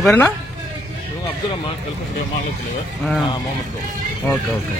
உங்கள் பேர் என்ன? அப்துல் ரஹ்மான், மாநில தலைவர் முகமது. Okay okay.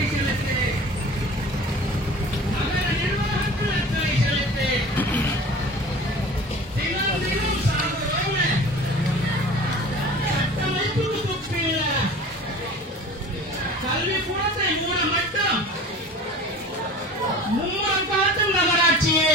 நகராட்சியே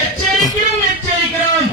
எச்சரிக்கிறோம் எச்சரிக்கிறோம்.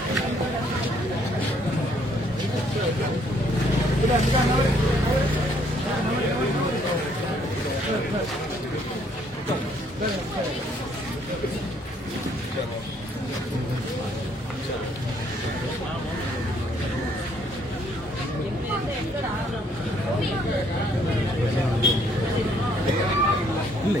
இல்லை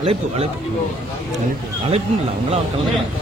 அழைப்பு அழைப்பு அழைப்புன்னு இல்லை, அவங்களாம் கலந்துக்கலாம்.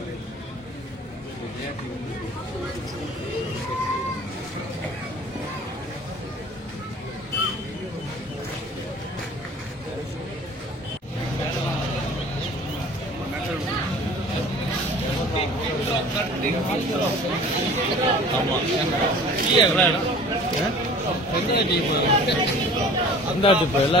அந்த ட்ரிப்பு எல்லா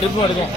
ட்ரிப்பும் எடுக்கும்.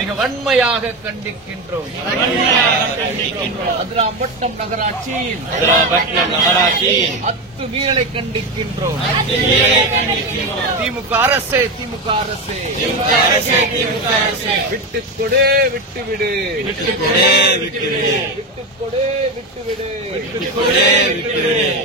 மிக வன்மையாக கண்டிக்கின்றோம். அதிராம்பட்டம் நகராட்சியின் அத்துமீறலை கண்டிக்கின்றோம். திமுக அரசே, திமுக அரசே, விட்டுக் கொடு, விட்டுவிடு,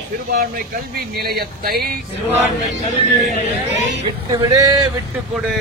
சிறுபான்மை கல்வி நிலையத்தை விட்டுவிடு, விட்டுக்கொடு,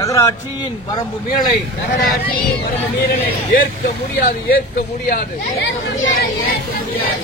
நகராட்சியின் வரம்பு மீறலை ஏற்க முடியாது, ஏற்க முடியாது.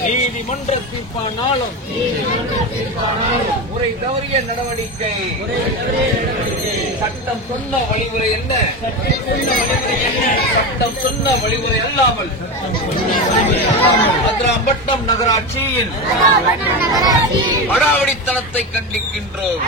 நீதிமன்ற தீர்ப்பானாலும் முறை தவறிய நடவடிக்கை. சட்டம் சொன்ன வழிமுறை என்ன? சட்டம் சொன்ன வழிமுறை அல்லாமல் அதிராம்பட்டம் நகராட்சியின் அடாவடித்தனத்தை கண்டிக்கின்றோம்.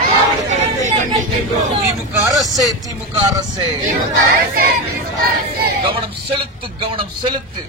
திமுக அரசே, திமுக அரசே, கவனம் செலுத்து, கவனம் செலுத்து.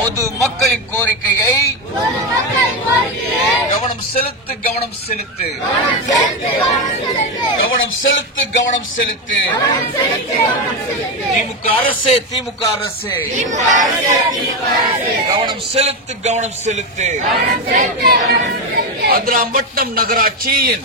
பொது மக்களின் கோரிக்கையை கவனம் செலுத்து, கவனம் செலுத்து, கவனம் செலுத்து, கவனம் செலுத்து. திமுக அரசே, திமுக அரசே, கவனம் செலுத்து, கவனம் செலுத்து. அதிராம்பட்டம் நகராட்சியின்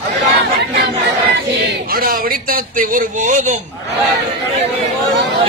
அடாவடித்தனத்தை ஒருபோதும்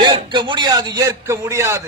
ஏற்க முடியாது, ஏற்க முடியாது.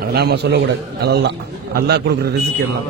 அதெல்லாம் நம்ம சொல்லக்கூடாது. அதெல்லாம் அல்லாஹ் கொடுக்குற ரிஸ்க் எல்லாம்.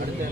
அடுத்த